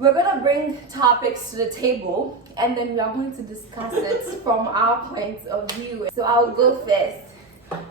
we're gonna bring topics to the table, and then we are going to discuss it from our point of view. So I'll go first.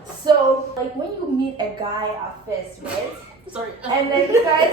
So, like when you meet a guy at first, right? Sorry. And then you guys,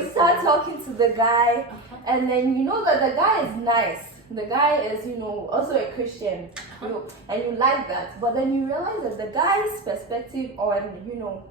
you start talking to the guy, and then you know that the guy is nice. The guy is, also a Christian, and you like that. But then you realize that the guy's perspective on,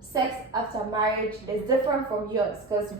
sex after marriage is different from yours, because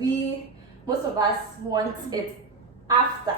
most of us want it after.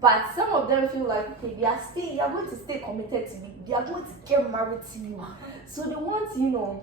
But some of them feel like, okay, they are going to stay committed to me. They are going to get married to you. So they want,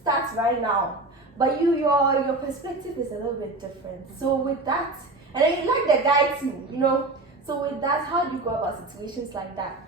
start right now. But your perspective is a little bit different. So with that, and then you like the guy too, So with that, how do you go about situations like that?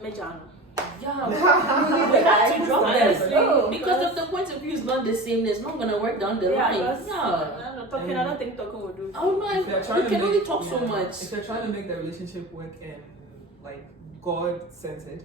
Yeah, we have to drop them because if the point of view is not the same, it's not gonna work down the line. I don't think talking will do. Oh no, we can only talk so much. If you're trying to make the relationship work and like God-centered,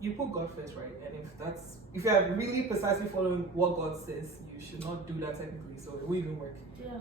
you put God first, right? And if you're really precisely following what God says, you should not do that technically, so it won't even work.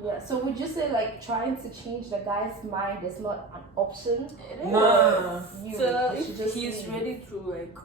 Yeah. So would you say like trying to change the guy's mind is not an option? Nah. So if he's ready to like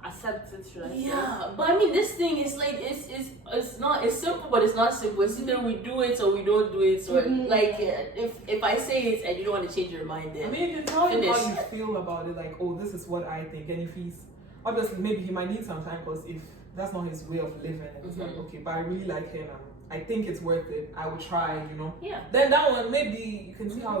accept it, right? Yeah, but I mean, this thing is like it's simple, but it's not simple. It's either we do it or we don't do it. So like, if I say it and you don't want to change your mind, then I mean, you can tell him how you feel about it. Like, oh, this is what I think, and if he's obviously maybe he might need some time, because if that's not his way of living, and it's like, okay, but I really like him, and I think it's worth it. I would try, Yeah. Then that one maybe you can see how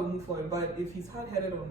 we move forward. But if he's hard-headed on,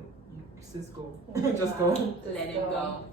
just go, just go. Let him go.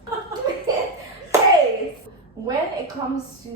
Hey, when it comes to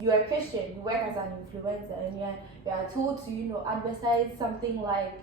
you're a Christian, you work as an influencer, and you are told to advertise something like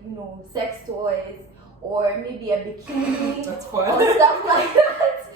sex toys or maybe a bikini That's or fine. stuff like that.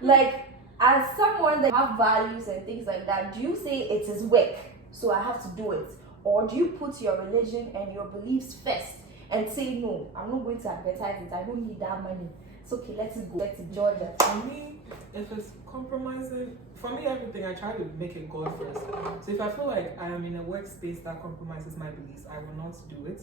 Like, as someone that have values and things like that, do you say it is work, so I have to do it, or do you put your religion and your beliefs first and say, no, I'm not going to advertise it, I don't need that money, it's okay, let's go, let's enjoy that? For me, if it's compromising, for me, everything, I try to make it God first. So if I feel like I am in a workspace that compromises my beliefs, I will not do it.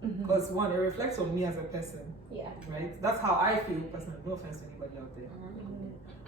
Because one, it reflects on me as a person. Yeah. Right? That's how I feel personally. No offense to anybody out there.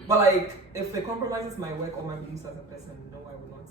But like, if it compromises my work or my beliefs as a person, no, I will not.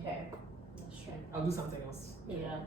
Okay. That's true. I'll do something else. Yeah.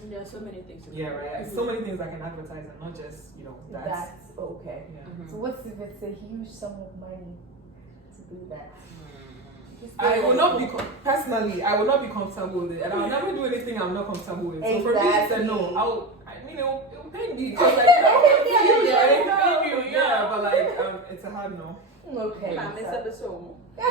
And there are so many things. Yeah, right. So many things I can advertise and not just, That's okay. Yeah. So what's if it's a huge sum of money to do that? I will not be personally. I will not be comfortable with it, and I'll never do anything I'm not comfortable with. So for me, it's a no. It will pain me because like yeah, but like it's a hard no. Okay.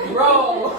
Bro.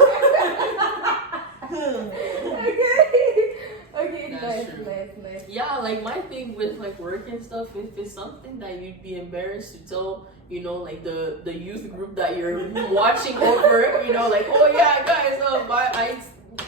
Okay, That's true. nice. Yeah, like my thing with like work and stuff, if it's something that you'd be embarrassed to tell, like the youth group that you're watching over, like, oh yeah, guys, I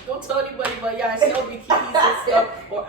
don't tell anybody, but yeah, I sell bikinis and stuff, or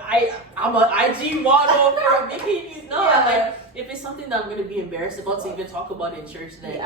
I'm an IG model for bikinis. No, like if it's something that I'm gonna be embarrassed about to even talk about in church, then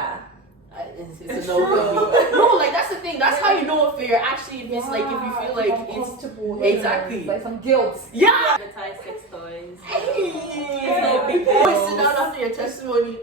it's a no for me. No, like that's the thing. That's how you know if you're actually, if it's like, if you feel like it's comfortable, exactly like some guilt. Yeah. Advertise sex toys. Hey, sit down after your testimony.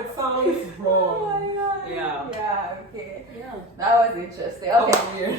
It sounds wrong. Yeah. Okay. Yeah. That was interesting. Okay. Oh, weird.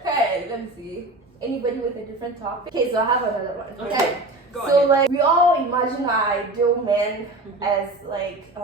Okay. Let me see. Anybody with a different topic? Okay, so I have another one. Okay. So like we all imagine our ideal men as like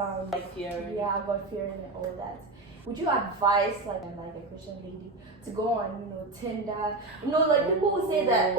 Fearing. God-fearing and all that. Would you advise like a Christian lady to go on Tinder? Like people will say that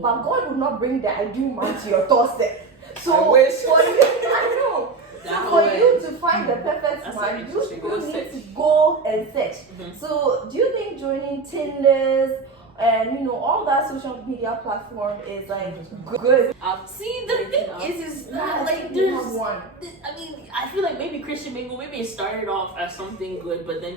but God will not bring the ideal man to your doorstep. So I wish. for you, I know. So for you to find the perfect man, you still need to go and search. So do you think joining Tinder's and all that social media platform is like good? See, the thing is that like there's one. I mean, I feel like maybe Christian Mingle, maybe it started off as something good, but then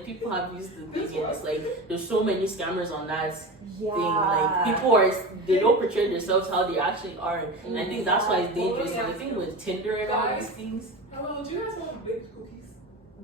people have used the thing, and it's like there's so many scammers on that thing. Like people they don't portray themselves how they actually are, and I think that's why it's dangerous. And the thing with Tinder and all these things. Hello, do you guys want baked cookies?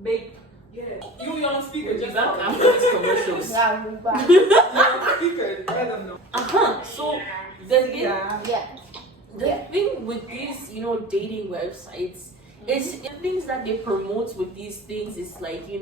Baked. Yeah. You on speaker, just Back after these commercials. Yeah, move back. You're on speaker, let them know. So The thing, Yeah. the thing with these, dating websites, it's the things that they promote with these things is like, you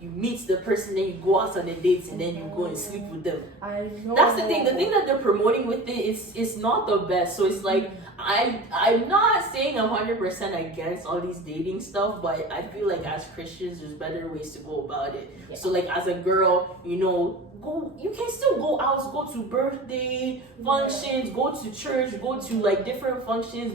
meet the person, then you go out on a date, and then you go and sleep with them. I know. That's the thing. The thing that they're promoting with it is not the best. So it's like I'm not saying 100% against all these dating stuff, but I feel like as Christians, there's better ways to go about it. Yeah. So like as a girl, you can still go out, go to birthday functions, go to church, go to like different functions,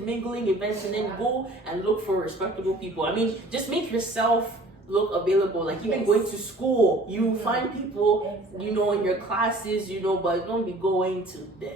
mingling events, and then go and look for respectable people. I mean, just make yourself look available. Like even Yes. going to school, you find people, Exactly. in your classes, but don't be going to the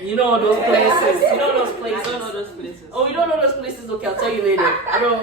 you know those places. You know those I places. don't know those places. Oh, you don't know those places? Okay, I'll tell you later.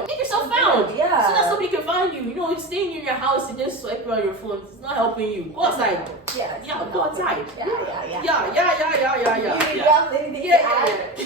Make yourself found. Yeah. So that somebody can find you. Staying in your house and just swiping on your phone, it's not helping you. Go outside. Yeah. Yeah, go outside. Yeah. Yeah. You got anything to add?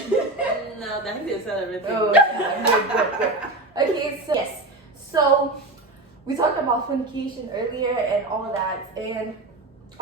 No, I think they said everything. Oh, yeah. Good. Okay, so yes. So we talked about fornication earlier and all that, and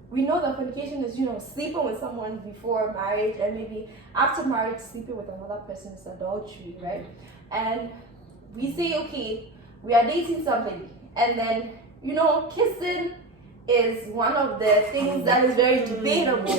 we know that fornication is, sleeping with someone before marriage, and maybe after marriage, sleeping with another person is adultery, right? And we say, okay, we are dating somebody, and then, kissing is one of the things that is very debatable,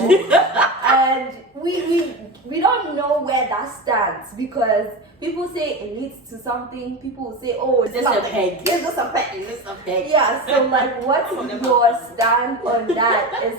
and we don't know where that stands, because people say it leads to something. People will say, oh, it's Just something. a peg. It's just a peg. It's just a peg. Yeah, so like what's your stand on that? Is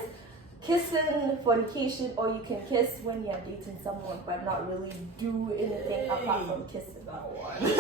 kissing fornication, or you can kiss when you're dating someone but not really do anything apart from kissing? Go ahead.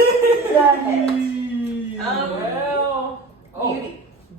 Well,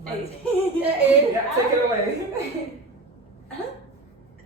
Beauty. Yeah, take it away.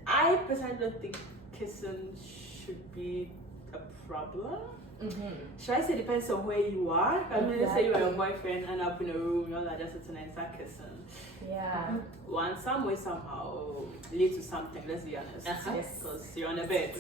I personally don't think kissing should be a problem. Should I say depends on where you are? I mean, let's say you are your boyfriend and up in a room, you all are just sitting and start kissing. Yeah. Some way, somehow lead to something, let's be honest. Uh-huh. Because you're on a bed.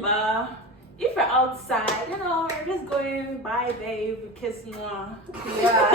But if you're outside, you're just going, bye babe, kiss more. Yeah.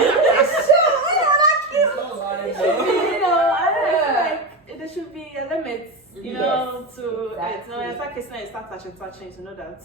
No lie, though. I feel like there should be a limit, to Exactly. it. It's like kissing and start touching to know that.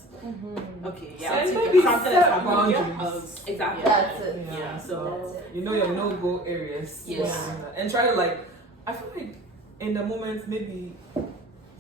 Okay, So yeah. maybe something set that's happening in your boundaries. house. Exactly. That's it. Yeah, so That's it. Your no-go areas. Yes. And try to I feel like in the moment maybe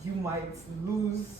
you might lose,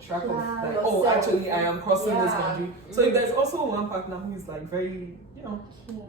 track of Yeah, like, yourself. actually I am crossing this Yeah. boundary. So if there's also one partner who is like very, we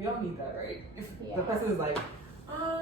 all need that, right? If the person is like,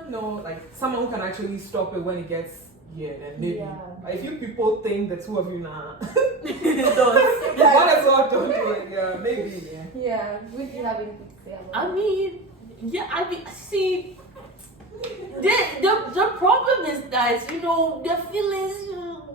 no, like someone who can actually stop it when it gets then maybe. Yeah. But if you people think the two of you don't, might as well don't do it. Yeah, maybe. Yeah. Yeah. Would you have anything to say about I it? mean, see, the problem is that, the feelings,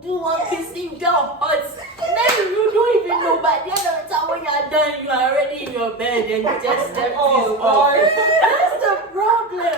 you want kissing, you get hot. Then you don't even know, by the end of the time when you're done, you're already in your bed and you just step this off. Lord. That's the problem.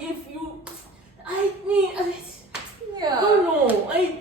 If you, Yeah. I don't know.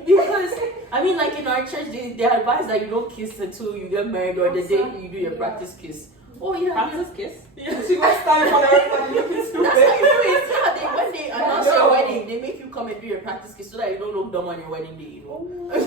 Because, like in our church, they advise that you don't kiss until you get married or the day you do your practice kiss. Oh, yeah. Practice kiss? Yeah. She was time for everybody looking That's stupid. how you do it. Yeah, when they announce your wedding, they make you come and do your practice kiss so that you don't look dumb on your wedding day, Really? It's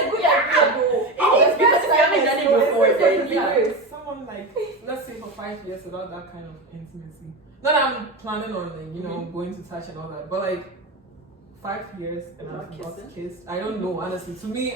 a good idea, though. It is, because if you haven't done it before, then yeah. Someone let's say for 5 years without that kind of intimacy. Not that I'm planning on going to touch and all that, but 5 years and Without I've not kissing? kissed. I don't know, honestly. To me,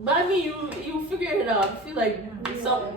But you figure it out. I feel like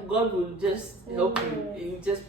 God will just help you. You just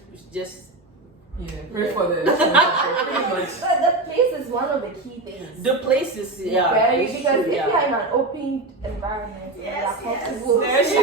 pray for the pretty much. But the place is one of the key things. the places, Very, it's because true, if you are in an open environment, you are comfortable. There she is.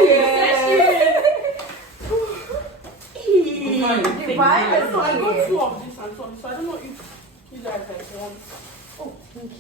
Divine is I got here. 2 of this and 2 of this, so I don't know if you guys want.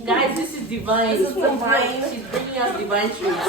Guys, this is divine. This is divine. She's bringing us divine treats.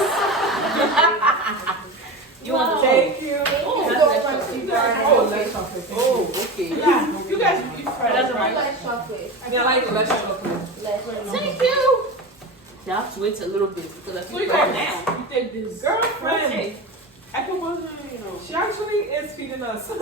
You want to Thank you. Thank you that's so next much, topic. you guys. Oh, let's chocolate. Oh, okay. Yeah, you guys will eat fried. Doesn't I matter. like chocolate. I like less chocolate. Let's Thank you. You have to wait a little bit because I So feel you guys now, you take this. Girlfriend. Hey, I propose, She actually is feeding us. Me,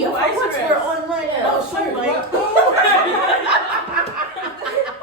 Your I friends swear. were online. Yeah, Oh, sure, sure. like.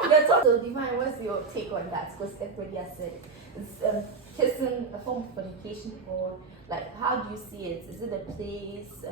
They're talking So, Divine, what's your take on that? Because everybody has said it. Is kissing a form of fornication, or like, how do you see it? Is it a place,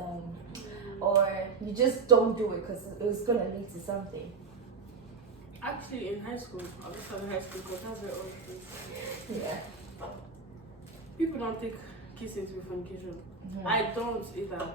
or you just don't do it because it's gonna lead to something? Actually, in high school, I was in high school because that's where all the things. Yeah. People don't take kissing to be fornication. Mhm. I don't either.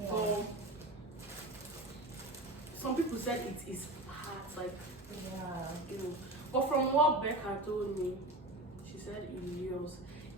Yeah. So some people said it is hard, like Yeah. you know. But from what Becca told me, she said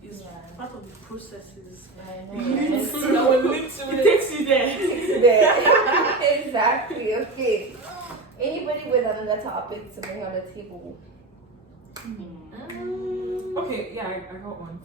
it's Yeah. part of the processes. I know. It takes you there. There. Exactly. Okay. Anybody with another topic to bring on the table? Okay, yeah, I got one.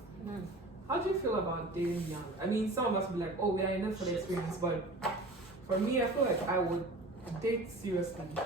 How do you feel about dating young? I mean, some of us will be like, oh, we are in it for the experience, but for me, I feel like I would date seriously to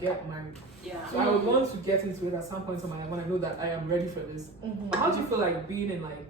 get married. Yeah. So I would want to get into it at some point in my life when I know that I am ready for this. Mm-hmm. How do you feel like being in like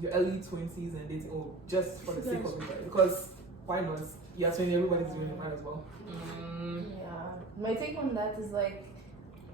your early 20s and dating, oh, just for the sake of it? Because why not? Yeah, so everybody's doing it, might as well. Yeah. My take on that is like,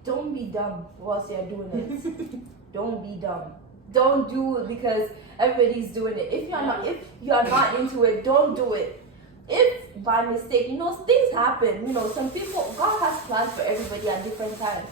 don't be dumb whilst you're doing it. Don't be dumb. Don't do it because everybody's doing it. If you're not into it, don't do it. If by mistake, things happen. Some people, God has plans for everybody at different times.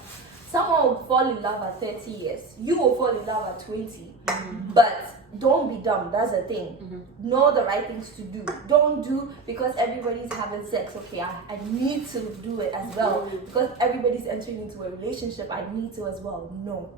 Someone will fall in love at 30 years. You will fall in love at 20. Mm-hmm. But don't be dumb. That's the thing. Mm-hmm. Know the right things to do. Don't do because everybody's having sex. Okay, I need to do it as well. Because everybody's entering into a relationship. I need to as well. No.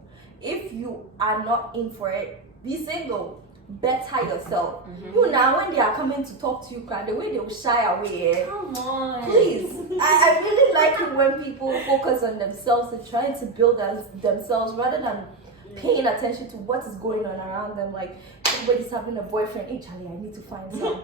If you are not in for it, be single. Better yourself. You now when they are coming to talk to you, the way they will shy away. Come on. Please. I really like it when people focus on themselves and trying to build themselves rather than paying attention to what is going on around them. Like everybody's having a boyfriend. Hey Charlie, I need to find some.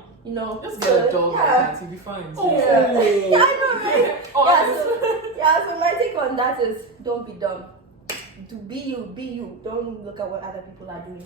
Just get a dog like that, you'll be fine. Oh. Yeah. Yeah, I know, right? So my take on that is don't be dumb. To be you. Don't look at what other people are doing.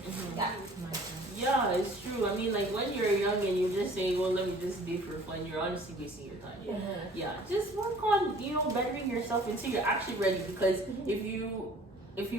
Yeah, it's true. I mean, like when you're young and you're just saying, well, let me just date for fun, you're honestly wasting your time. Yeah, just work on, bettering yourself until you're actually ready. Because if you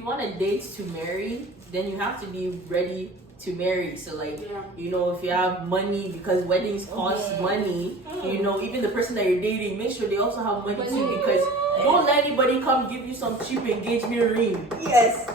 want to date to marry, then you have to be ready to marry. So like, if you have money, because weddings cost money, even the person that you're dating, make sure they also have money too, because don't let anybody come give you some cheap engagement ring. Yes.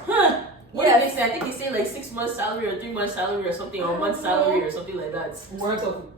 What did they say? I think they say like 6 months salary or 3 months salary or something, or a month's salary or something like that. Worth of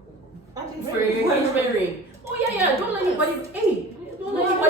for your engagement ring. Oh yeah. Don't let anybody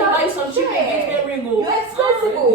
buy some cheap engagement ring.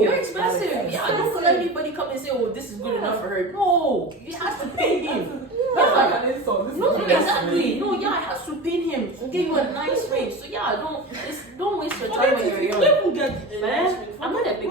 You're expensive. Yeah, don't let anybody come and say, oh, this is good enough for her. No, you have to pay him. Exactly. No, it has to pay him to give you a nice ring. So don't waste your time when you're young. Man, I'm not that big.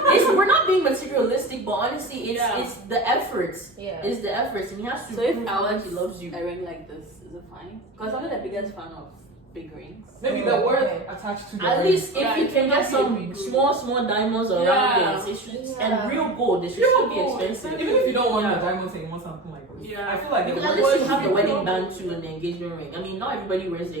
We're not being materialistic, but honestly, it's the efforts. Yeah. It's the efforts, and he has to. So if I want he loves you, a ring like this, is it fine? Because I'm not the biggest fan of big rings. Maybe the word attached to the at ring. least if you can get some small diamonds around it should, and real gold, they should still be expensive. Even if you don't want the diamonds and you want something like this. Yeah. I feel like because at least you have the wedding band too and the engagement ring. I mean, not everybody wears the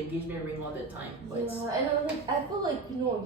engagement ring all the time, but and I feel like your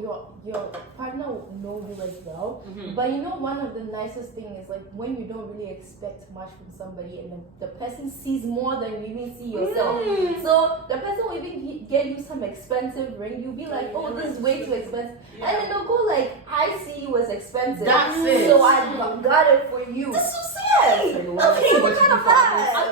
partner will know you as well. But one of the nicest things is like when you don't really expect much from somebody and the person sees more than you even see yourself. So the person will even get you some expensive ring. You'll be like, oh, this is way too expensive, and then they'll go like, I see you as expensive. That's it. So I got it for you. This is so sad. Okay, what kind of vibe?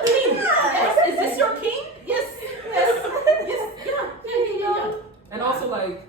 Yes. Is this your king? Yes. Yeah. And also, like,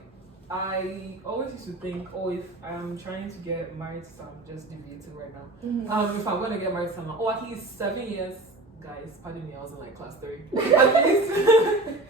I always used to think, oh, if I'm trying to get married to someone, just deviating right now. If I'm gonna get married to someone, at least 7 years. Guys, pardon me, I was in like class 3. At least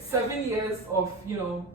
7 years of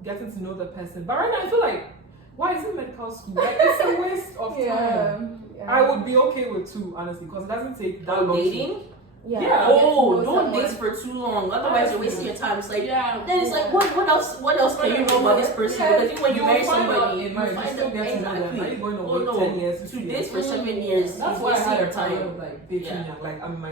getting to know the person. But right now, I feel like, why is it medical school? Like, it's a waste of time. I would be okay with 2, honestly, because it doesn't take that long. Dating? Yeah. Oh, don't date for too long. Otherwise, you're wasting your time. It's like, then it's like, what else can you know about this person? Because even when you marry somebody, you find out exactly. Oh no, 10 years, 2 dates for 7 years. That's you're why I wasting had your a time. time of like dating young. Like I'm in my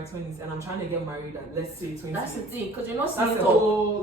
20s and I'm trying to get married at, let's say, 20. That's the thing, because you're not That's seeing a whole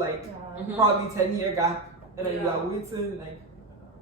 probably 10-year gap, and then you are waiting like.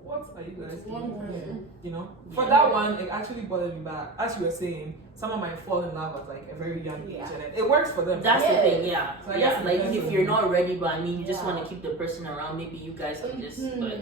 what are you guys One doing? person. You know, for that one, it actually bothered me. But as you were saying, someone might fall in love at like a very young age, and it works for them. That's the Yeah. thing, yeah. So I Yeah, guess it like depends if on you're you. not ready, but I mean, you just Yeah. want to keep the person around. Maybe you guys can just, but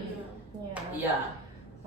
Yeah.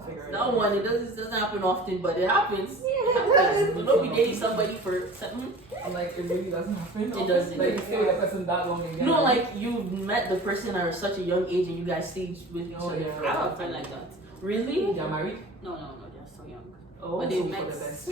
Figure it that out. one, it doesn't happen often, but it happens. Yeah, It happens. Don't be dating somebody for something. I'm like, it really doesn't happen. It doesn't. Like, you stay with a person that long again. No, like you met the person at such a young age and you guys stayed with each Oh, other. yeah. for I a have long a friend time. like that. Really? They're married. No, they're so young. Oh, But they So met. for the best.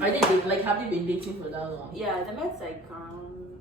are they like have they been dating for that long? Yeah, they met like around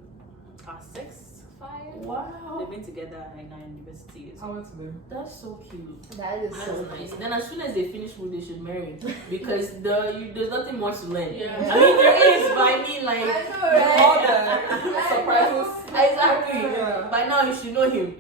6, 5. Wow, They've been together in our university. How about them? that's so cute. That is so That's nice. nice. Then as soon as they finish school, they should marry because there's nothing more to learn. Yeah. I mean there is, but I mean like I know, All right? the surprises. exactly. Yeah. By now you should know him.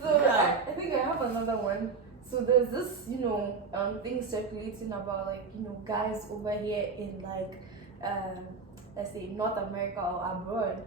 So Yeah. I think I have another one. So there's this, thing circulating about like, guys over here in like, let's say North America or abroad,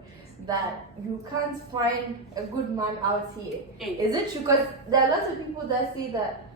that you can't find a good man out here. Hey. Is it true? Because there are lots of people that say that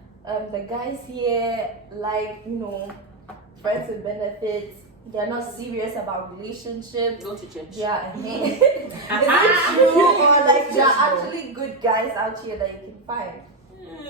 the guys here like, friends with benefits. They're not serious about relationships. Go to church. Yeah, is it true or like there are actually good guys out here that you can find?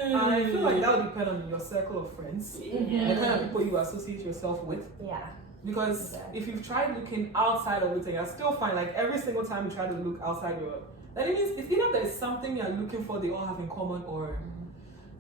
I feel like that would depend on your circle of friends, Yeah. the kind of people you associate yourself with. Yeah. Because Exactly. if you've tried looking outside of it and you're still fine, like every single time you try to look outside your, then it means it's either there's something you're looking for they all have in common, or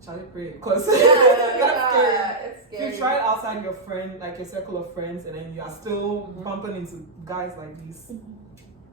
shall I pray? Because that's scary. It's If scary. you try outside your friend, like your circle of friends, and then you are still bumping into guys like these,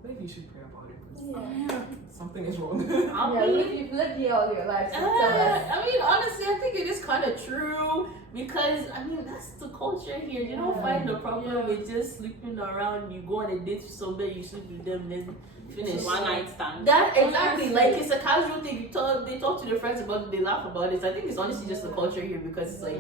maybe you should pray about it. 'Cause Yeah. something is wrong. Yeah, you've lived here all your life, so tell us. I mean, honestly, I think it is kind of true because I mean that's the culture here. You don't find the problem with just sleeping around. You go on a date with somebody, you sleep with them, then finish. One night stand. That exactly, like it's a casual thing. They talk to their friends about it, they laugh about it. So I think it's honestly just the culture here because it's like,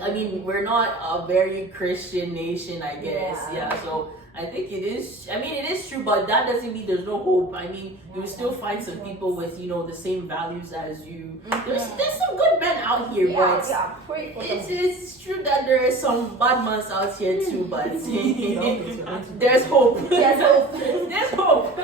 I mean, we're not a very Christian nation, I guess. Yeah. Yeah, so I think it is. I mean, it is true, but that doesn't mean there's no hope. I mean, you will still find some people with the same values as you. There's some good men out here, but Pray for them. it's true that there is some bad ones out here too. But There's there's hope. Yes, hope. There's hope.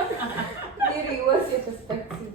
Beauty, what's your perspective?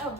Oh.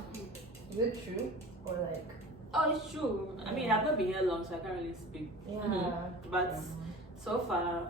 Is it true? Or like, Oh, it's true. I mean, I've not been here long, so I can't really speak. yeah. But so far,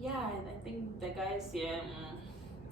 yeah, I think the guys here,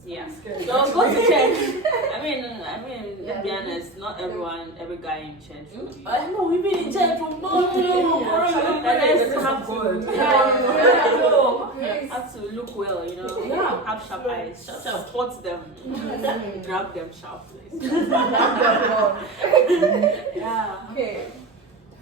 yeah. scary. So go to church. I mean, Yeah, let's be honest. Not every guy in church. Will be. I know we've been in church for months. Let's have good. have to look well, Yeah. have sharp eyes, spot them, grab them sharply. Yeah. Okay.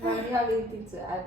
Do you have anything to add?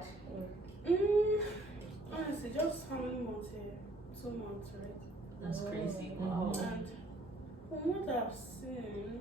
Honestly, just how many months here? 2 months, right? That's crazy. Wow. And from what I've seen,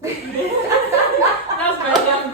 That's my young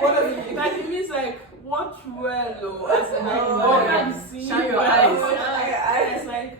What does it mean? like it means like watch well, as in like Oh, what yeah. I'm seeing. Shine your well. eyes. It's like,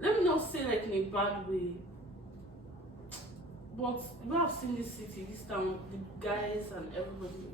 let me not say like in a bad way, but we have seen this city, this town, the guys and everybody.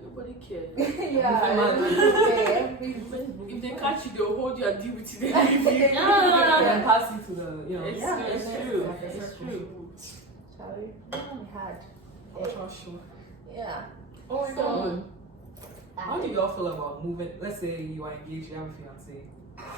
Nobody cares. If they catch you, they'll hold you and deal with you. Then pass you to the, It's true. It's true. Shall we? We had. ultra sure. Yeah. Oh my So- god. How do y'all feel about moving? Let's say you are engaged, you have a fiance,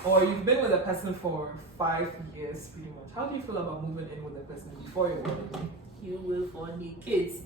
or you've been with a person for 5 years, pretty much. How do you feel about moving in with a person before your wedding? You will fornicate.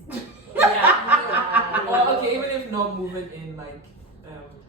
Or okay, even if not moving in, like,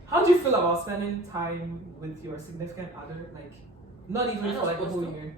how do you feel about spending time with your significant other? Like, not even You're for not like a whole supposed to. year.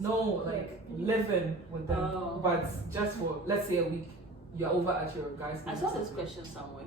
No, like living with them, Oh. but just for let's say a week. You're over at your guys' I place saw or this something. question somewhere,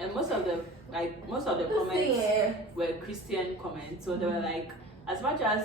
and most of the The thing comments is, were Christian comments. So they were like, as much as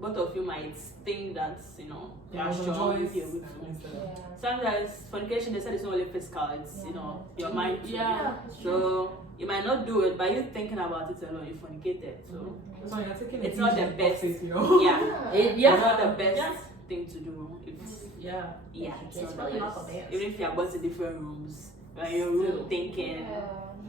both of you might think that you know you are There's strong. enjoys You're good. instead of- Yeah. Sometimes fornication, they said it's not only physical, it's you know your mind too. Yeah. So you might not do it, but you thinking about it alone, you fornicated. So That's why you're taking It's it not easy the and best. profit, you know. yeah, it's not the best Yeah. thing to do. It's Yeah. yeah, It's it's not really the not best. the best. Even if you are both in different rooms, when you're thinking, Yeah.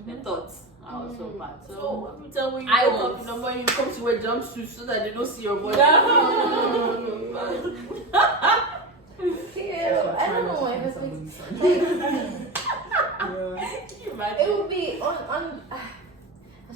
the thoughts are also bad. So So every time when you I wake up was- in the morning, you come to wear jumpsuit so that they don't see your body. Yeah, I don't know if it's like, Yeah. it would be on how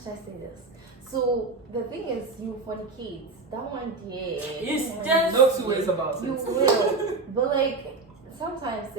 should I say this? So the thing is, you fornicate. That one, yeah. It's that one, just- No two ways about you it. will, but like sometimes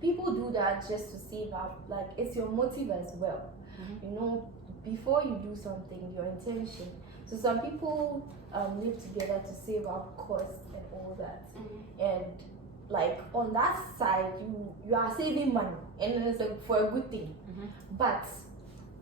people do that just to save up. Like it's your motive as well. You know, before you do something, your intention. So some people live together to save up costs and all that, and like on that side, you are saving money, and then it's like for a good thing. But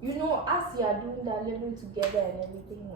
you know, as you are doing that, living together and everything,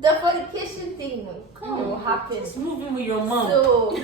the fornication thing will happen. Just moving with your mom. So, so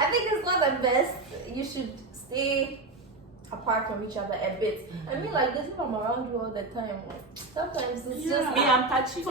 I think it's not the best. You should stay apart from each other a bit. I mean, like this, if I'm around you all the time, sometimes it's just me, I'm touchy. She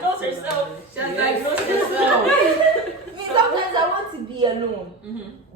knows herself. She has diagnosed herself. I mean, sometimes I want to be alone.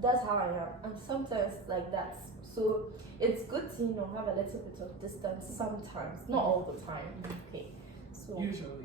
That's how I am, and sometimes like that. So it's good to have a little bit of distance sometimes, not all the time. Okay, so Usually.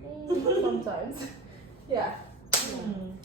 sometimes, yeah.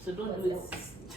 So don't do it.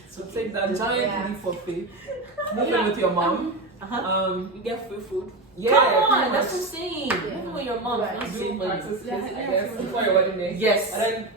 So take that giant Yeah. leap of faith. Move in with your mom. You get free food. Yeah. Come on, pretty that's what I'm much. saying. Moving with your mom. Right. Not Do save money. practice Yeah, kiss, I yeah. guess, before your wedding day. Yes. And then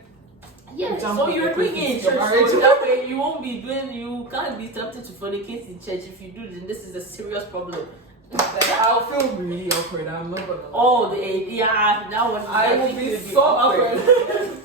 Yeah, Jump so off you're the doing cliff it in into your church, marriage. so that way you won't be doing, you can't be tempted to fornicate in church. If you do, then this is a serious problem. like, I'll feel really awkward. I'm not gonna. Oh, yeah, that one. I will think be you'll so awkward. awkward.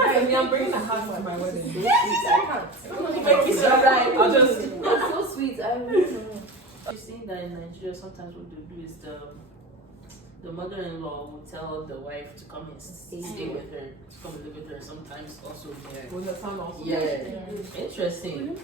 I mean, I'm bringing a hat to my wedding. I Make me so right. I'll just. can't. It's so sweet. I really don't know. You've seen that in Nigeria, sometimes what they do is the mother-in-law will tell the wife to come and stay with her, to come and live with her. Sometimes also, Will that sound awesome? interesting.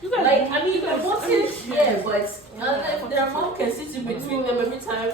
You guys, Like, I mean, the motive, yeah, but unless their mom can sit in between them every time.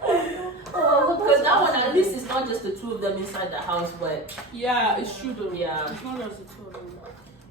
Because that one, at least, it's not just the two of them inside the house, but Yeah, it's true though. yeah, It's not just the two of them.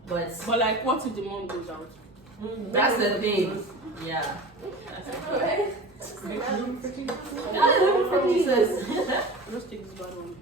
but But like, what if the mom goes out? that's the thing. Yeah. Right? For Jesus. I just take this bad one.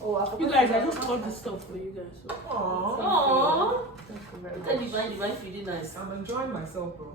Oh, I forgot. You guys, I just got this stuff for you guys. So. Aww. Aww. Thank you very That much. divine feeling nice. I'm enjoying myself, bro.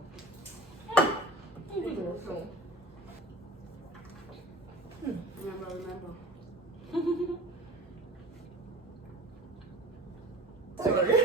Beautiful. Remember. Sorry.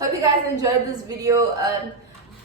Hope you guys enjoyed this video.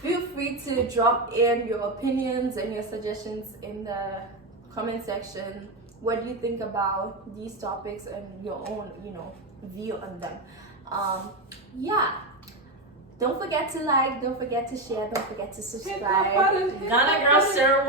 Feel free to drop in your opinions and your suggestions in the comment section. What do you think about these topics and your own, view on them? Yeah. Don't forget to like, don't forget to share, don't forget to subscribe. Ghana Girl Sir